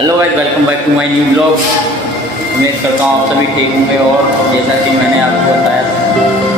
Hello guys, welcome back to my new blog. उम्मीद करता हूँ आप सभी ठीक होंगे। और जैसा कि मैंने आपको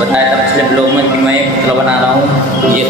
बताया था पिछले ब्लॉग में कि मैं पुतला बना रहा हूँ। ये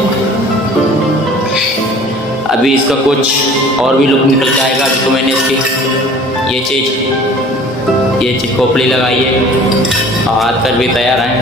अभी इसका कुछ और भी लुक निकल जाएगा। अभी तो मैंने इसकी ये चीज़ खोपड़ी लगाई है और हाथ पैर भी तैयार हैं।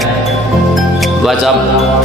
बस अब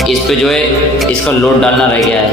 इस पे जो है इसका लोड डालना रह गया है,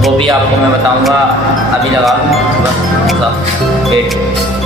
वो भी आपको मैं बताऊंगा। अभी लगा दूँ बस,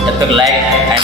जब तक लाइक एंड